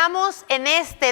encontramos en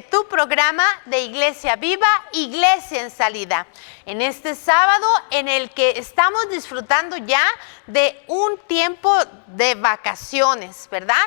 tu programa de Iglesia Viva, Iglesia en Salida. En este sábado en el que estamos disfrutando ya de un tiempo de vacaciones, ¿verdad?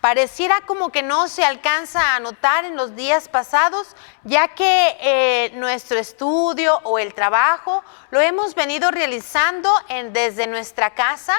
Pareciera como que no se alcanza a notar en los días pasados, ya que nuestro estudio o el trabajo lo hemos venido realizando desde nuestra casa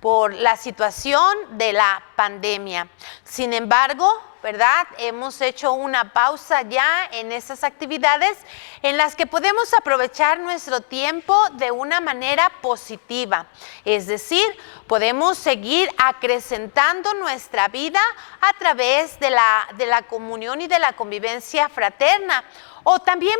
por la situación de la pandemia. Sin embargo, ¿verdad? Hemos hecho una pausa ya en esas actividades en las que podemos aprovechar nuestro tiempo de una manera positiva. Es decir, podemos seguir acrecentando nuestra vida a través de la comunión y de la convivencia fraterna. O también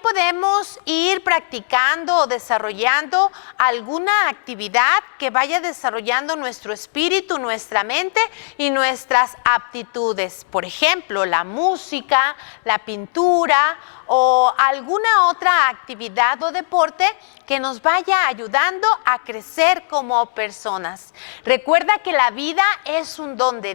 podemos ir practicando o desarrollando alguna actividad que vaya desarrollando nuestro espíritu, nuestra mente y nuestras aptitudes. Por ejemplo, la música, la pintura o alguna otra actividad o deporte que nos vaya ayudando a crecer como personas. Recuerda que la vida es un don de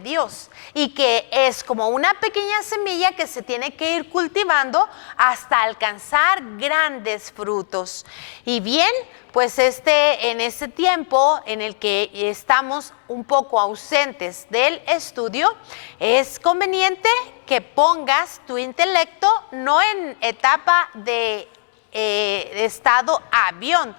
Dios y que es como una pequeña semilla que se tiene que ir cultivando hasta alcanzar grandes frutos. Y bien, pues en este tiempo en el que estamos un poco ausentes del estudio, es conveniente que pongas tu intelecto no en etapa de estado avión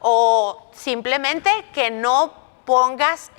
o simplemente que no pongas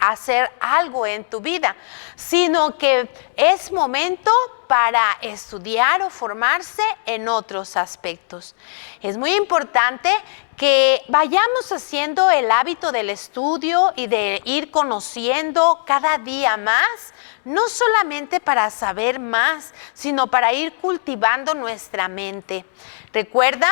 a hacer algo en tu vida, sino que es momento para estudiar o formarse en otros aspectos. Es muy importante que vayamos haciendo el hábito del estudio y de ir conociendo cada día más, no solamente para saber más, sino para ir cultivando nuestra mente. Recuerda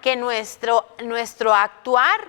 que nuestro actuar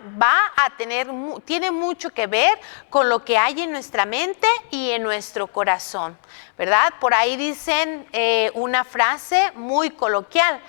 tiene mucho que ver con lo que hay en nuestra mente y en nuestro corazón, ¿verdad? Por ahí dicen una frase muy coloquial,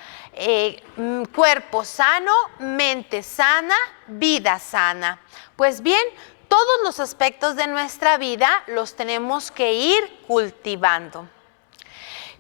cuerpo sano, mente sana, vida sana. Pues bien, todos los aspectos de nuestra vida los tenemos que ir cultivando.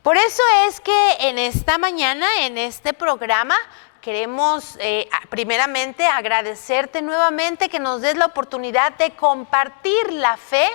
Por eso es que en esta mañana, en este programa, queremos primeramente agradecerte nuevamente que nos des la oportunidad de compartir la fe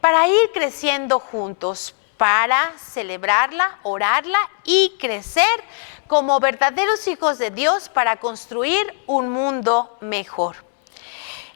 para ir creciendo juntos, para celebrarla, orarla y crecer como verdaderos hijos de Dios para construir un mundo mejor.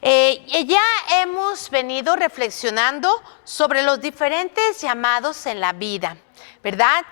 Ya hemos venido reflexionando sobre los diferentes llamados en la vida, ¿verdad?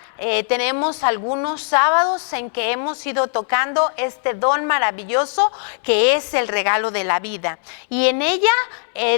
Tenemos algunos sábados en que hemos ido tocando este don maravilloso que es el regalo de la vida. Y en ella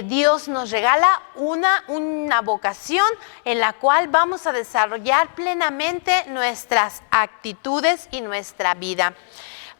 Dios nos regala una vocación en la cual vamos a desarrollar plenamente nuestras actitudes y nuestra vida,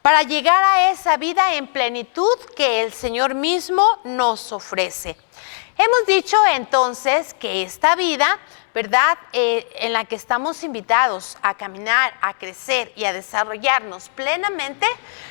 para llegar a esa vida en plenitud que el Señor mismo nos ofrece. Hemos dicho entonces que esta vida, ¿verdad?, en la que estamos invitados a caminar, a crecer y a desarrollarnos plenamente,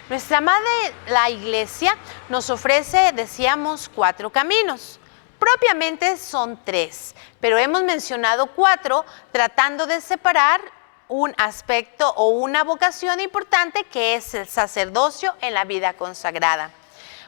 nuestra Madre, la Iglesia, nos ofrece, decíamos, 4 caminos. Propiamente son 3, pero hemos mencionado 4 tratando de separar un aspecto o una vocación importante que es el sacerdocio en la vida consagrada.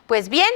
Pues bien,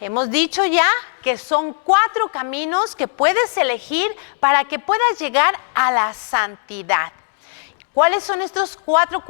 hemos dicho ya que son 4 caminos que puedes elegir para que puedas llegar a la santidad. ¿Cuáles son estos 4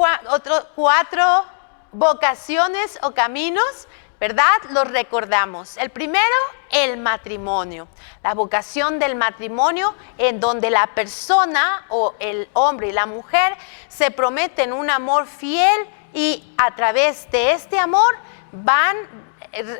vocaciones o caminos? ¿Verdad? Los recordamos. El primero, el matrimonio. La vocación del matrimonio en donde la persona o el hombre y la mujer se prometen un amor fiel y a través de este amor van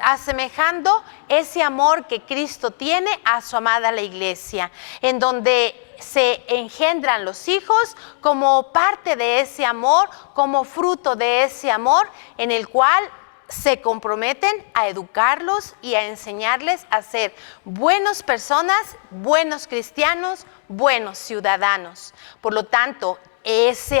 asemejando ese amor que Cristo tiene a su amada la Iglesia, en donde se engendran los hijos como parte de ese amor, como fruto de ese amor en el cual se comprometen a educarlos y a enseñarles a ser buenas personas, buenos cristianos, buenos ciudadanos. Por lo tanto, ese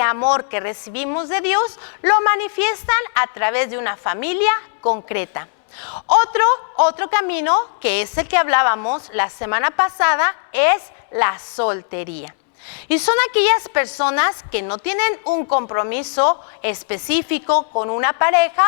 amor que recibimos de Dios lo manifiestan a través de una familia concreta. Otro camino, que es el que hablábamos la semana pasada, es la soltería. Y son aquellas personas que no tienen un compromiso específico con una pareja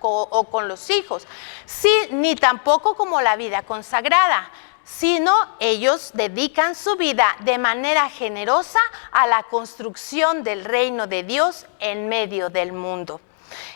o con los hijos, sí, ni tampoco como la vida consagrada, sino ellos dedican su vida de manera generosa a la construcción del reino de Dios en medio del mundo.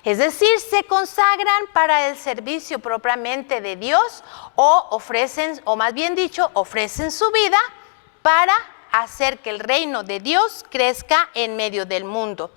Es decir, se consagran para el servicio propiamente de Dios o ofrecen su vida para hacer que el reino de Dios crezca en medio del mundo.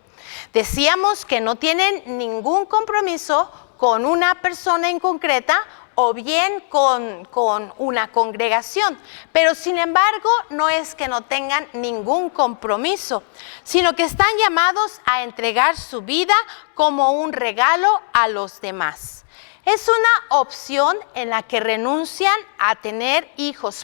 Decíamos que no tienen ningún compromiso con una persona en concreta o bien con una congregación, pero sin embargo no es que no tengan ningún compromiso, sino que están llamados a entregar su vida como un regalo a los demás. Es una opción en la que renuncian a tener hijos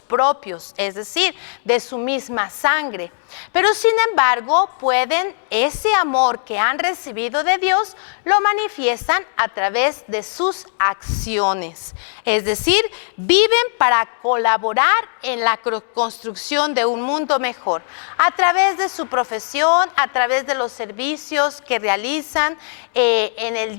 propios, es decir, de su misma sangre. Pero sin embargo, pueden ese amor que han recibido de Dios, lo manifiestan a través de sus acciones. Es decir, viven para colaborar en la construcción de un mundo mejor, a través de su profesión, a través de los servicios que realizan en el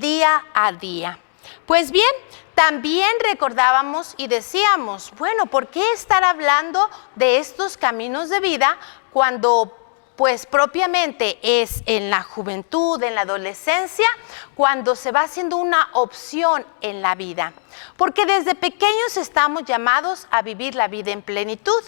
día a día. Pues bien, también recordábamos y decíamos, bueno, ¿por qué estar hablando de estos caminos de vida cuando pues propiamente es en la juventud, en la adolescencia, cuando se va haciendo una opción en la vida? Porque desde pequeños estamos llamados a vivir la vida en plenitud.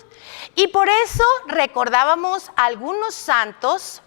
Y por eso recordábamos algunos santos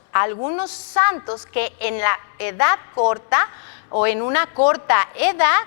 que en la edad corta o en una corta edad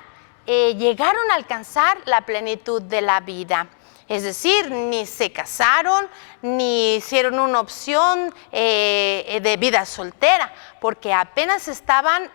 llegaron a alcanzar la plenitud de la vida. Es decir, ni se casaron, ni hicieron una opción de vida soltera, porque apenas estaban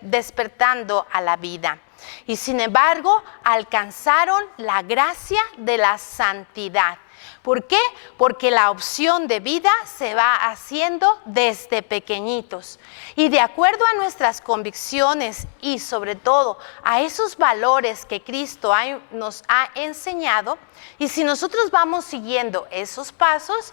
despertando a la vida. Y sin embargo, alcanzaron la gracia de la santidad. ¿Por qué? Porque la opción de vida se va haciendo desde pequeñitos. Y de acuerdo a nuestras convicciones y sobre todo a esos valores que Cristo nos ha enseñado, y si nosotros vamos siguiendo esos pasos,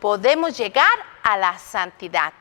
podemos llegar a la santidad.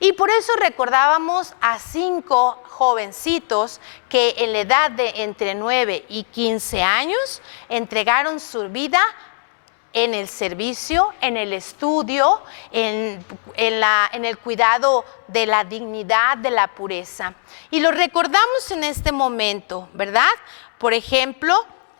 Y por eso recordábamos a 5 jovencitos que en la edad de entre 9 y 15 años entregaron su vida en el servicio, en el estudio, en el cuidado de la dignidad, de la pureza. Y lo recordamos en este momento, ¿verdad? Por ejemplo,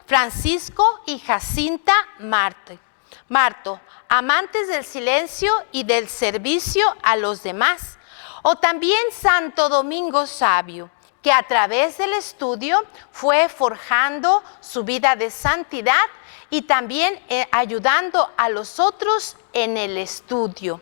Francisco y Jacinta Marto, amantes del silencio y del servicio a los demás. O también Santo Domingo Sabio, que a través del estudio fue forjando su vida de santidad y también ayudando a los otros en el estudio.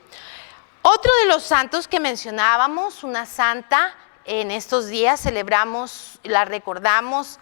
Otro de los santos que mencionábamos, una santa, en estos días celebramos, la recordamos,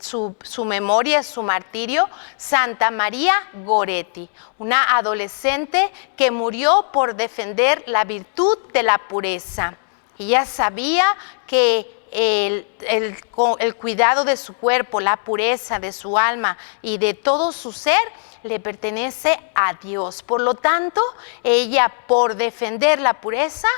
su memoria, su martirio, Santa María Goretti, una adolescente que murió por defender la virtud de la pureza. Ella sabía que el cuidado de su cuerpo, la pureza de su alma y de todo su ser le pertenece a Dios. Por lo tanto, ella por defender la pureza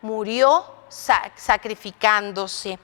murió sacrificándose.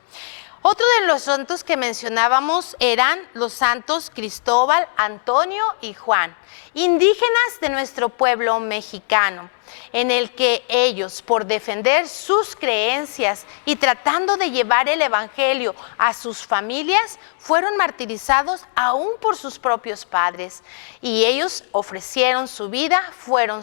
Otro de los santos que mencionábamos eran los santos Cristóbal, Antonio y Juan, indígenas de nuestro pueblo mexicano, en el que ellos, por defender sus creencias y tratando de llevar el evangelio a sus familias, fueron martirizados aún por sus propios padres. Y ellos ofrecieron su vida, fueron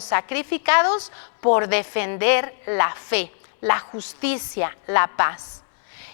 sacrificados por defender la fe, la justicia, la paz.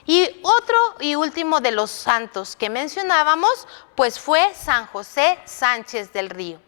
Y otro y último de los santos que mencionábamos, pues fue San José Sánchez del Río,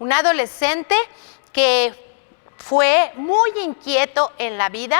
un adolescente que fue muy inquieto en la vida,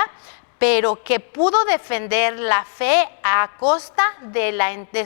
pero que pudo defender la fe a costa de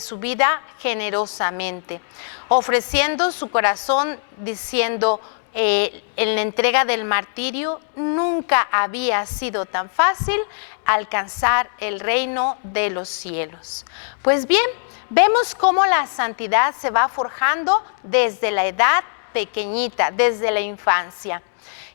su vida generosamente, ofreciendo su corazón diciendo, en la entrega del martirio, nunca había sido tan fácil alcanzar el reino de los cielos. Pues bien, vemos cómo la santidad se va forjando desde la edad pequeñita, desde la infancia.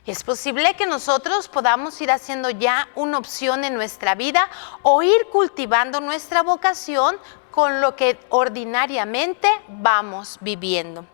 Es posible que nosotros podamos ir haciendo ya una opción en nuestra vida o ir cultivando nuestra vocación con lo que ordinariamente vamos viviendo.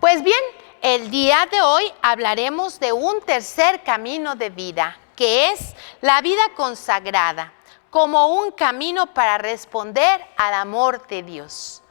Pues bien, el día de hoy hablaremos de un tercer camino de vida, que es la vida consagrada, como un camino para responder al amor de Dios.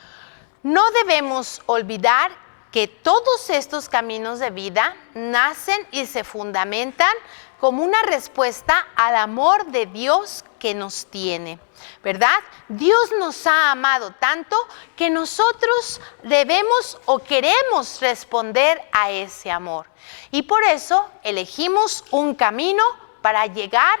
No debemos olvidar que todos estos caminos de vida nacen y se fundamentan como una respuesta al amor de Dios que nos tiene, ¿verdad? Dios nos ha amado tanto que nosotros debemos o queremos responder a ese amor. Y por eso elegimos un camino para llegar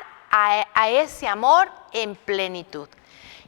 a ese amor en plenitud.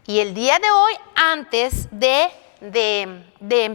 Y el día de hoy, antes de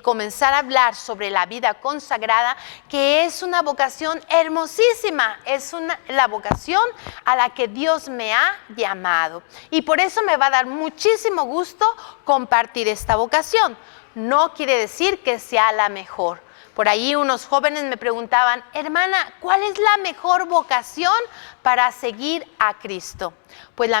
comenzar a hablar sobre la vida consagrada, que es una vocación hermosísima, es la vocación a la que Dios me ha llamado. Y por eso me va a dar muchísimo gusto compartir esta vocación. No quiere decir que sea la mejor. Por ahí unos jóvenes me preguntaban, hermana, ¿cuál es la mejor vocación para seguir a Cristo? Pues la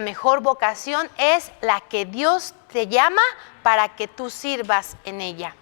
mejor vocación es la que Dios te llama para que tú sirvas en ella.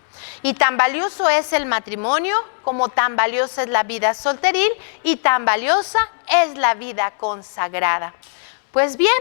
Y tan valioso es el matrimonio como tan valiosa es la vida solteril y tan valiosa es la vida consagrada. Pues bien,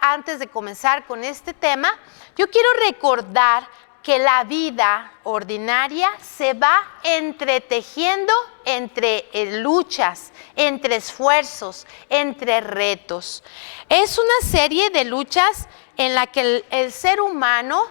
antes de comenzar con este tema, yo quiero recordar que la vida ordinaria se va entretejiendo entre luchas, entre esfuerzos, entre retos. Es una serie de luchas en la que el ser humano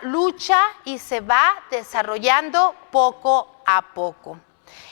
lucha y se va desarrollando poco a poco.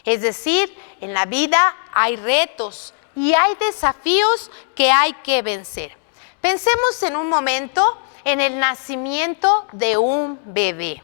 Es decir, en la vida hay retos y hay desafíos que hay que vencer. Pensemos en un momento en el nacimiento de un bebé.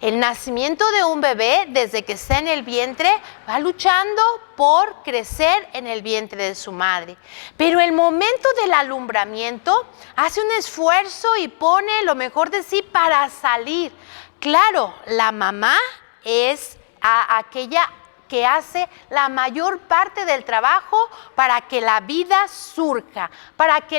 El nacimiento de un bebé, desde que está en el vientre, va luchando por crecer en el vientre de su madre. Pero el momento del alumbramiento hace un esfuerzo y pone lo mejor de sí para salir. Claro, la mamá es aquella que hace la mayor parte del trabajo para que la vida surja, para que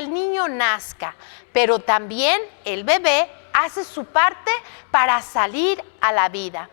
el niño nazca. Pero también el bebé hace su parte para salir a la vida.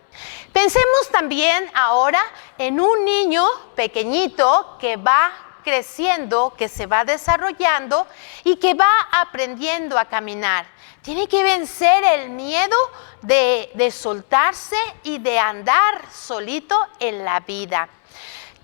Pensemos también ahora en un niño pequeñito que va creciendo, que se va desarrollando y que va aprendiendo a caminar. Tiene que vencer el miedo de soltarse y de andar solito en la vida.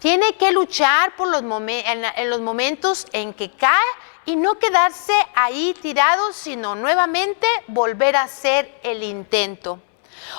Tiene que luchar en los momentos en que cae y no quedarse ahí tirado, sino nuevamente volver a hacer el intento.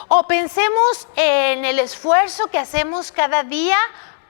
O pensemos en el esfuerzo que hacemos cada día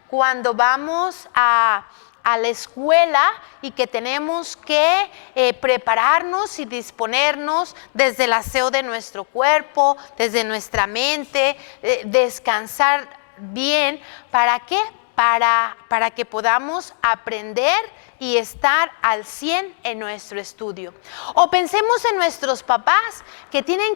cuando vamos a la escuela y que tenemos que prepararnos y disponernos desde el aseo de nuestro cuerpo, desde nuestra mente, descansar bien. ¿Para qué? Para que podamos aprender y estar al 100 en nuestro estudio. O pensemos en nuestros papás que tienen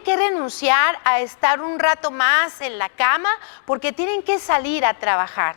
que renunciar a estar un rato más en la cama porque tienen que salir a trabajar.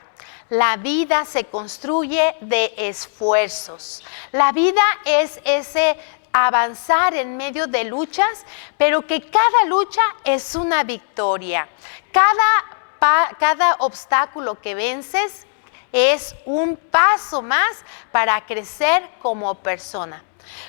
La vida se construye de esfuerzos. La vida es ese avanzar en medio de luchas, pero que cada lucha es una victoria. Cada obstáculo que vences es un paso más para crecer como persona.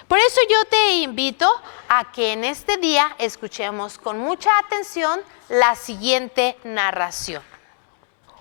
Por eso yo te invito a que en este día escuchemos con mucha atención la siguiente narración.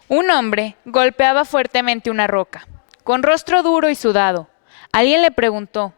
Un hombre golpeaba fuertemente una roca, con rostro duro y sudado. Alguien le preguntó,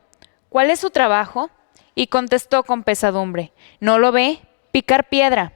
¿cuál es su trabajo? Y contestó con pesadumbre, ¿no lo ve? Picar piedra.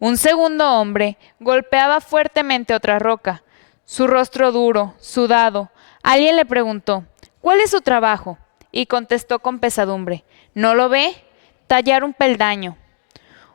Un segundo hombre golpeaba fuertemente otra roca, su rostro duro, sudado. Alguien le preguntó, ¿cuál es su trabajo? Y contestó con pesadumbre, ¿no lo ve? Tallar un peldaño.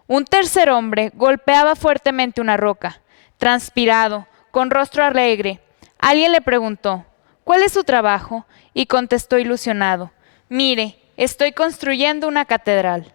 Un tercer hombre golpeaba fuertemente una roca, transpirado, con rostro alegre. Alguien le preguntó, ¿cuál es su trabajo? Y contestó ilusionado, mire, estoy construyendo una catedral.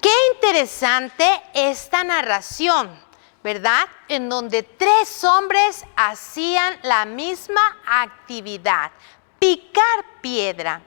Qué interesante esta narración, ¿verdad? En donde 3 hombres hacían la misma actividad, picar piedra.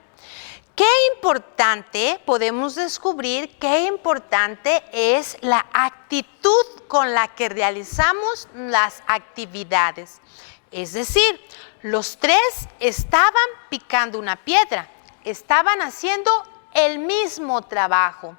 Qué importante, podemos descubrir qué importante es la actitud con la que realizamos las actividades. Es decir, los 3 estaban picando una piedra, estaban haciendo el mismo trabajo.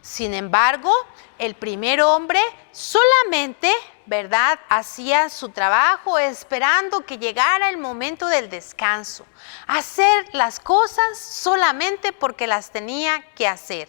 Sin embargo, el primer hombre solamente, ¿verdad?, hacía su trabajo esperando que llegara el momento del descanso. Hacer las cosas solamente porque las tenía que hacer.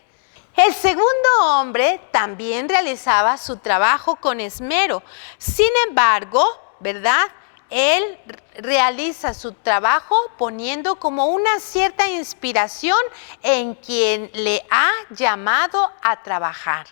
El segundo hombre también realizaba su trabajo con esmero. Sin embargo, ¿verdad?, él realiza su trabajo poniendo como una cierta inspiración en quien le ha llamado a trabajar.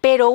Pero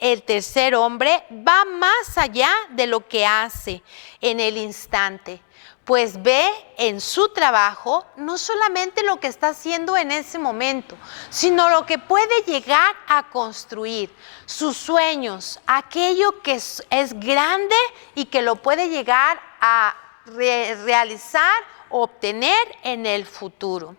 el tercer hombre, va más allá de lo que hace en el instante, pues ve en su trabajo no solamente lo que está haciendo en ese momento, sino lo que puede llegar a construir, sus sueños, aquello que es grande y que lo puede llegar a realizar, obtener en el futuro.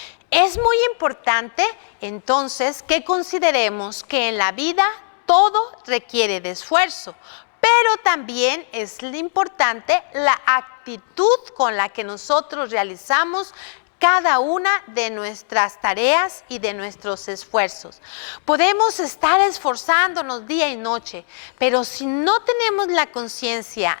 Es muy importante entonces que consideremos que en la vida todo requiere de esfuerzo, pero también es importante la actitud con la que nosotros realizamos cada una de nuestras tareas y de nuestros esfuerzos. Podemos estar esforzándonos día y noche, pero si no tenemos la conciencia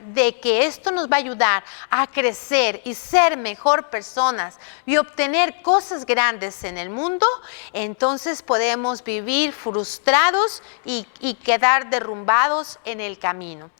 de que esto nos va a ayudar a crecer y ser mejor personas y obtener cosas grandes en el mundo, entonces podemos vivir frustrados y quedar derrumbados en el camino.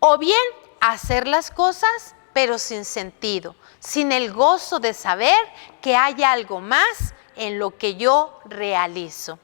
O bien hacer las cosas pero sin sentido, sin el gozo de saber que hay algo más en lo que yo realizo.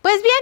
Pues bien,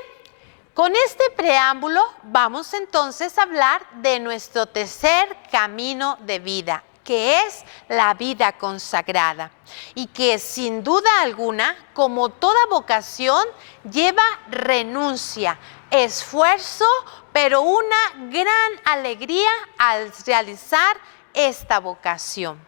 con este preámbulo vamos entonces a hablar de nuestro tercer camino de vida, que es la vida consagrada, y que sin duda alguna, como toda vocación, lleva renuncia, esfuerzo, pero una gran alegría al realizar esta vocación.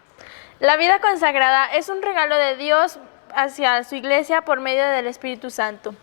La vida consagrada es un regalo de Dios hacia su iglesia por medio del Espíritu Santo,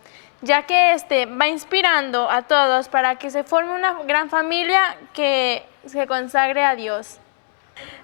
ya que va inspirando a todos para que se forme una gran familia que se consagre a Dios.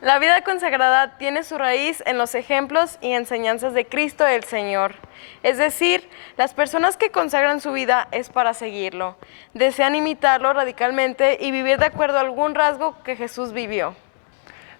La vida consagrada tiene su raíz en los ejemplos y enseñanzas de Cristo el Señor. Es decir, las personas que consagran su vida es para seguirlo, desean imitarlo radicalmente y vivir de acuerdo a algún rasgo que Jesús vivió.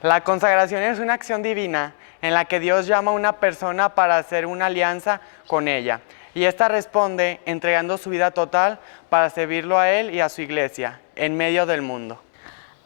La consagración es una acción divina en la que Dios llama a una persona para hacer una alianza con ella, y ésta responde entregando su vida total para servirlo a Él y a su iglesia en medio del mundo.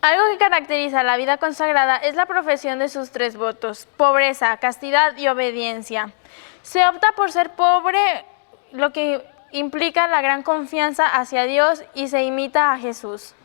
Algo que caracteriza la vida consagrada es la profesión de sus 3 votos: pobreza, castidad y obediencia. Se opta por ser pobre, lo que implica la gran confianza hacia Dios, y se imita a Jesús.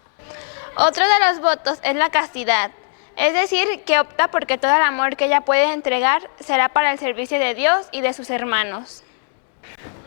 Otro de los votos es la castidad, es decir, que opta porque todo el amor que ella puede entregar será para el servicio de Dios y de sus hermanos.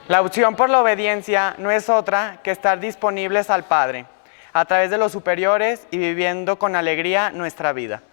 La opción por la obediencia no es otra que estar disponibles al Padre, a través de los superiores y viviendo con alegría nuestra vida.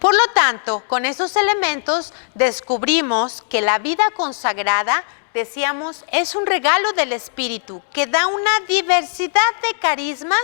Por lo tanto, con esos elementos descubrimos que la vida consagrada, decíamos, es un regalo del Espíritu que da una diversidad de carismas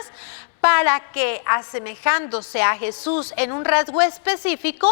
para que, asemejándose a Jesús en un rasgo específico,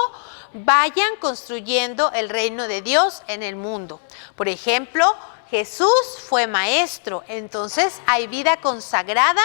vayan construyendo el reino de Dios en el mundo. Por ejemplo, Jesús fue maestro, entonces hay vida consagrada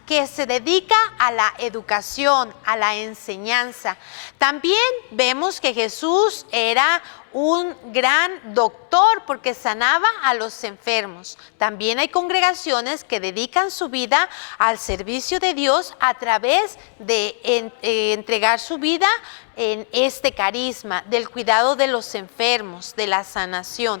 que se dedica a la educación, a la enseñanza. También vemos que Jesús era un gran doctor porque sanaba a los enfermos. También hay congregaciones que dedican su vida al servicio de Dios a través de entregar su vida en este carisma del cuidado de los enfermos, de la sanación.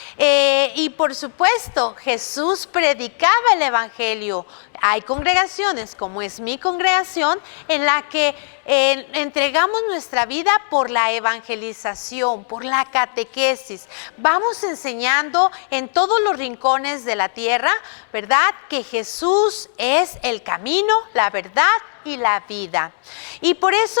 Y por supuesto, Jesús predicaba el Evangelio. Hay congregaciones, como es mi congregación, en la que entregamos nuestra vida por la evangelización, por la catequesis. Vamos enseñando en todos los rincones de la tierra, ¿verdad?, que Jesús es el camino, la verdad y la vida. Y por eso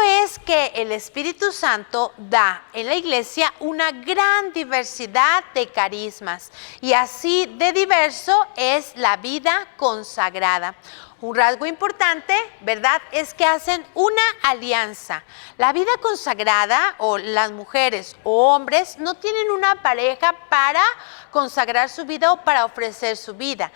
es que el Espíritu Santo da en la iglesia una gran diversidad de carismas, y así de diverso es la vida consagrada. Un rasgo importante, ¿verdad?, es que hacen una alianza. La vida consagrada, o las mujeres o hombres, no tienen una pareja para consagrar su vida o para ofrecer su vida,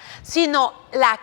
sino la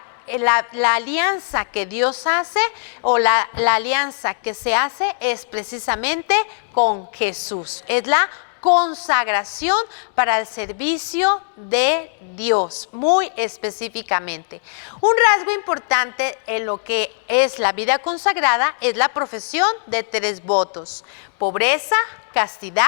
alianza que Dios hace, o la alianza que se hace, es precisamente con Jesús. Es la consagración para el servicio de Dios, muy específicamente. Un rasgo importante en lo que es la vida consagrada es la profesión de 3 votos: pobreza, castidad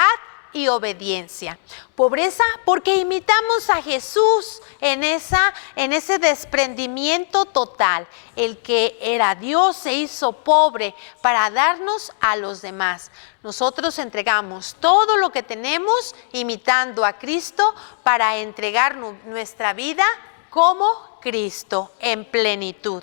y obediencia. Pobreza porque imitamos a Jesús en ese desprendimiento total. El que era Dios se hizo pobre para darnos a los demás. Nosotros entregamos todo lo que tenemos imitando a Cristo para entregar nuestra vida como Cristo en plenitud.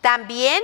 También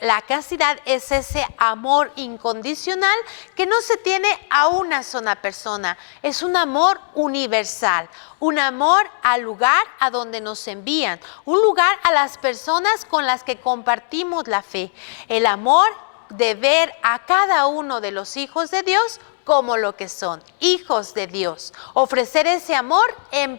la castidad es ese amor incondicional que no se tiene a una sola persona, es un amor universal, un amor al lugar a donde nos envían, un lugar a las personas con las que compartimos la fe, el amor de ver a cada uno de los hijos de Dios como lo que son, hijos de Dios, ofrecer ese amor en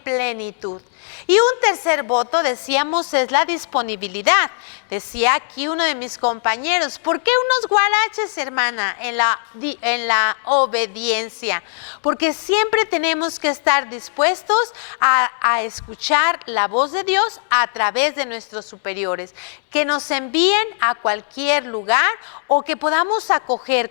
plenitud. Y un tercer voto, decíamos, es la disponibilidad. Decía aquí uno de mis compañeros, ¿por qué unos guaraches, hermana, en la obediencia? Porque siempre tenemos que estar dispuestos a escuchar la voz de Dios a través de nuestros superiores, que nos envíen a cualquier lugar o que podamos acoger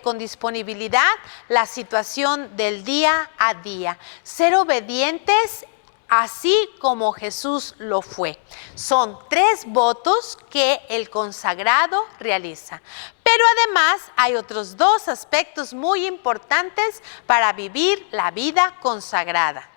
con disponibilidad la situación del día a día. Ser obedientes así como Jesús lo fue. Son 3 votos que el consagrado realiza. Pero además hay otros 2 aspectos muy importantes para vivir la vida consagrada.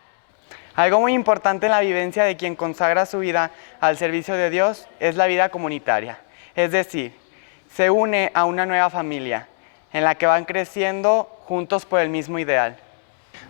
Algo muy importante en la vivencia de quien consagra su vida al servicio de Dios es la vida comunitaria. Es decir, se une a una nueva familia en la que van creciendo juntos por el mismo ideal.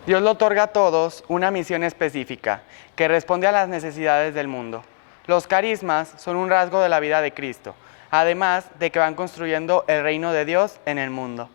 Dios le otorga a todos una misión específica que responde a las necesidades del mundo. Los carismas son un rasgo de la vida de Cristo, además de que van construyendo el reino de Dios en el mundo.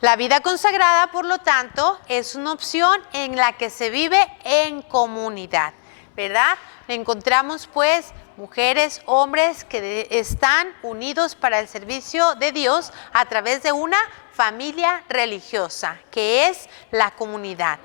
La vida consagrada, por lo tanto, es una opción en la que se vive en comunidad, ¿verdad? Encontramos pues mujeres, hombres que están unidos para el servicio de Dios a través de una familia religiosa, que es la comunidad.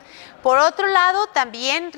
Por otro lado, también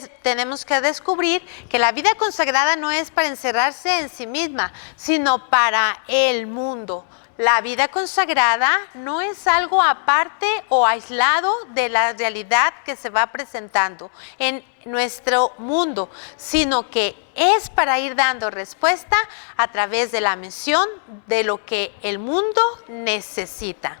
tenemos que descubrir que la vida consagrada no es para encerrarse en sí misma, sino para el mundo. La vida consagrada no es algo aparte o aislado de la realidad que se va presentando en nuestro mundo, sino que es para ir dando respuesta a través de la misión de lo que el mundo necesita.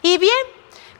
Y bien,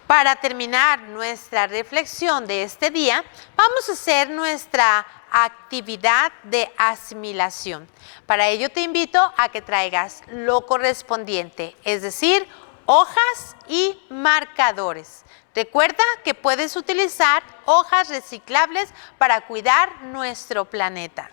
para terminar nuestra reflexión de este día, vamos a hacer nuestra actividad de asimilación. Para ello te invito a que traigas lo correspondiente, es decir, hojas y marcadores. Recuerda que puedes utilizar hojas reciclables para cuidar nuestro planeta.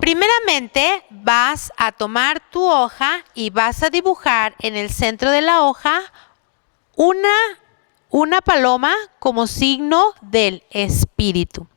Primeramente vas a tomar tu hoja y vas a dibujar en el centro de la hoja una paloma como signo del Espíritu,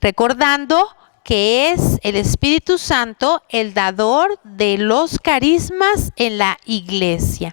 recordando que es el Espíritu Santo el dador de los carismas en la iglesia.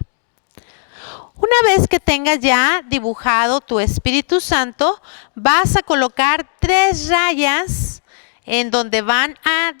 Una vez que tengas ya dibujado tu Espíritu Santo, vas a colocar 3 rayas en donde vas a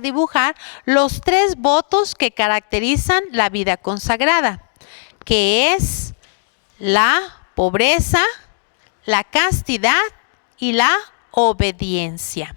dibujar los 3 votos que caracterizan la vida consagrada, que es la pobreza, la castidad y la obediencia.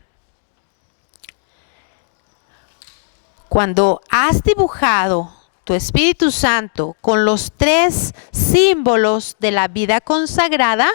Cuando has dibujado tu Espíritu Santo con los 3 símbolos de la vida consagrada,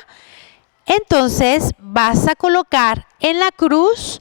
entonces vas a colocar en la cruz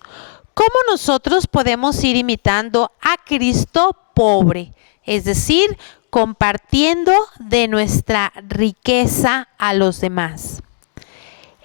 cómo nosotros podemos ir imitando a Cristo pobre, es decir, compartiendo de nuestra riqueza a los demás.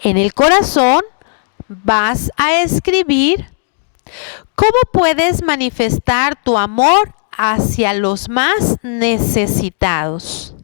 En el corazón vas a escribir cómo puedes manifestar tu amor hacia los más necesitados.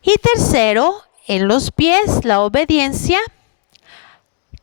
Y tercero, en los pies, la obediencia.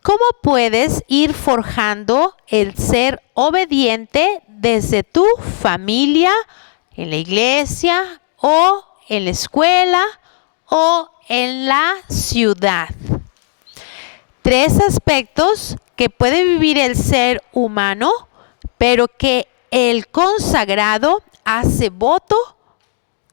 ¿Cómo puedes ir forjando el ser obediente desde tu familia, en la iglesia o en la escuela o en la ciudad? 3 aspectos que puede vivir el ser humano, pero que el consagrado hace voto,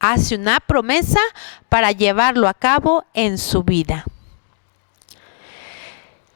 hace una promesa para llevarlo a cabo en su vida.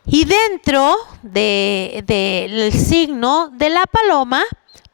Y dentro del signo de la paloma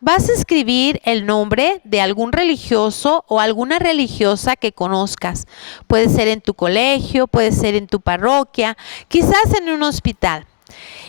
vas a escribir el nombre de algún religioso o alguna religiosa que conozcas. Puede ser en tu colegio, puede ser en tu parroquia, quizás en un hospital.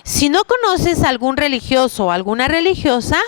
Si no conoces a algún religioso o alguna religiosa,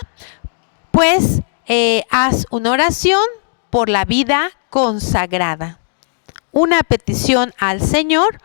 pues haz una oración por la vida consagrada. Una petición al Señor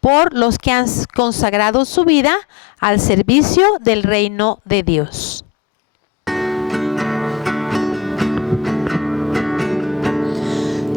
por los que han consagrado su vida al servicio del reino de Dios.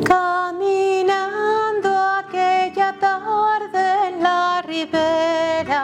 Caminando aquella tarde en la ribera,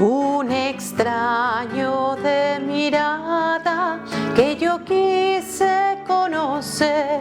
un extraño de mirada que yo quise conocer,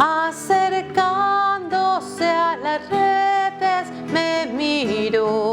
acercándose a las redes me miró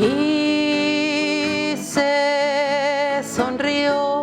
y se sonrió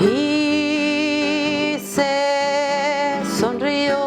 y se sonrió.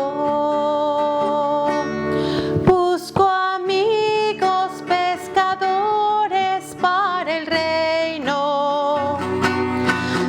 Busco amigos pescadores para el reino,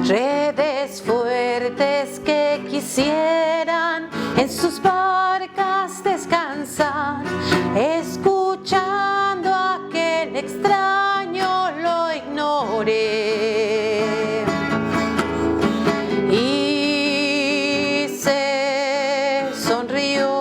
redes fuertes que quisieran en sus barcas descansar, escuchando a aquel extraño lo ignoré y se sonrió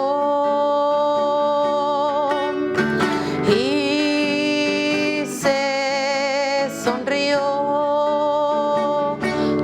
y se sonrió.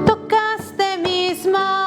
Tocaste mis manos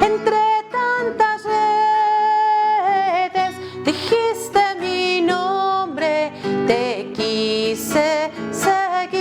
entre tantas redes, dijiste mi nombre, te quise seguir.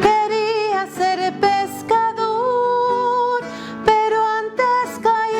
Quería ser pescador, pero antes caí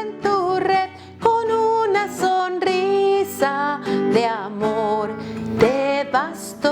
en tu red con una sonrisa de amor. Te bastó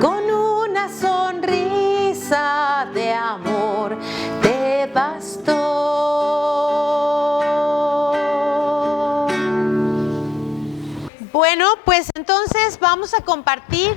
con una sonrisa de amor, te bastó. Bueno, pues entonces vamos a compartir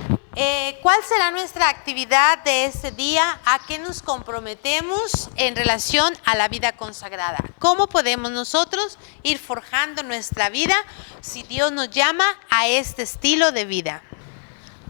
cuál será nuestra actividad de este día, a qué nos comprometemos en relación a la vida consagrada. ¿Cómo podemos nosotros ir forjando nuestra vida si Dios nos llama a este estilo de vida?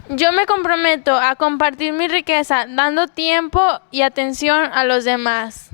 Yo me comprometo a compartir mi riqueza dando tiempo y atención a los demás.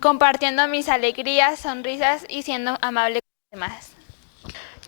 Compartiendo mis alegrías, sonrisas y siendo amable con los demás.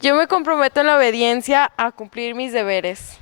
Yo me comprometo en la obediencia a cumplir mis deberes.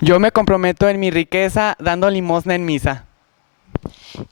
Yo me comprometo en mi riqueza dando limosna en misa.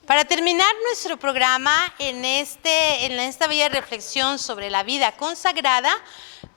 Para terminar nuestro programa en esta bella reflexión sobre la vida consagrada,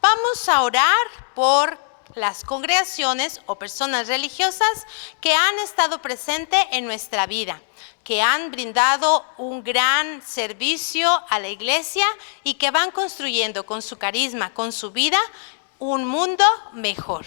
vamos a orar por las congregaciones o personas religiosas que han estado presentes en nuestra vida, que han brindado un gran servicio a la iglesia y que van construyendo con su carisma, con su vida, un mundo mejor.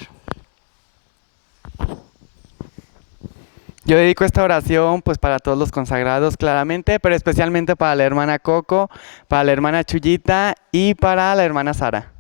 Yo dedico esta oración pues para todos los consagrados claramente, pero especialmente para la hermana Coco, para la hermana Chuyita y para la hermana Sara.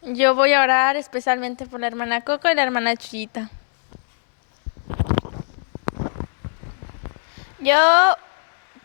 Yo voy a orar especialmente por la hermana Coco y la hermana Chuyita. Yo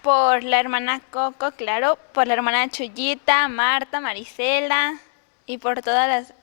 por la hermana Coco, claro, por la hermana Chuyita, Marta, Marisela y por todos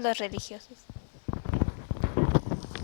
los religiosos.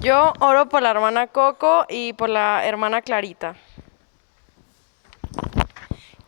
Yo oro por la hermana Coco y por la hermana Clarita.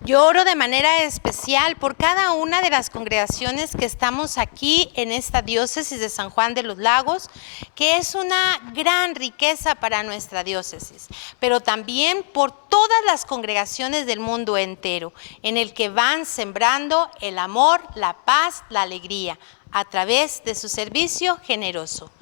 Yo oro de manera especial por cada una de las congregaciones que estamos aquí en esta diócesis de San Juan de los Lagos, que es una gran riqueza para nuestra diócesis, pero también por todas las congregaciones del mundo entero, en el que van sembrando el amor, la paz, la alegría, a través de su servicio generoso.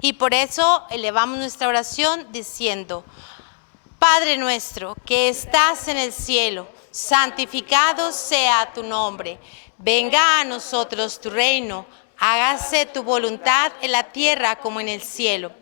Y por eso elevamos nuestra oración diciendo: Padre nuestro que estás en el cielo, santificado sea tu nombre. Venga a nosotros tu reino, hágase tu voluntad en la tierra como en el cielo.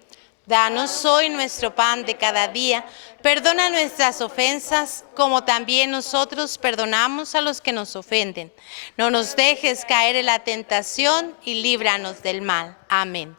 Danos hoy nuestro pan de cada día, perdona nuestras ofensas como también nosotros perdonamos a los que nos ofenden. No nos dejes caer en la tentación y líbranos del mal. Amén.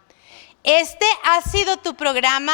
Este ha sido tu programa,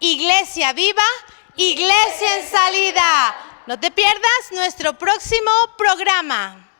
Iglesia Viva, Iglesia en Salida. No te pierdas nuestro próximo programa.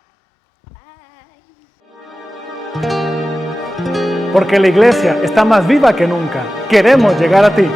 Porque la iglesia está más viva que nunca. Queremos llegar a ti.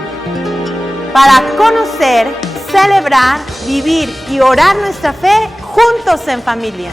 Para conocer, celebrar, vivir y orar nuestra fe juntos en familia.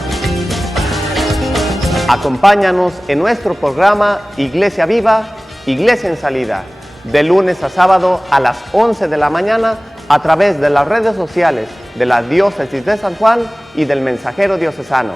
Acompáñanos en nuestro programa Iglesia Viva, Iglesia en Salida, de lunes a sábado a las 11 de la mañana a través de las redes sociales de la Diócesis de San Juan y del Mensajero Diocesano.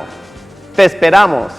¡Te esperamos!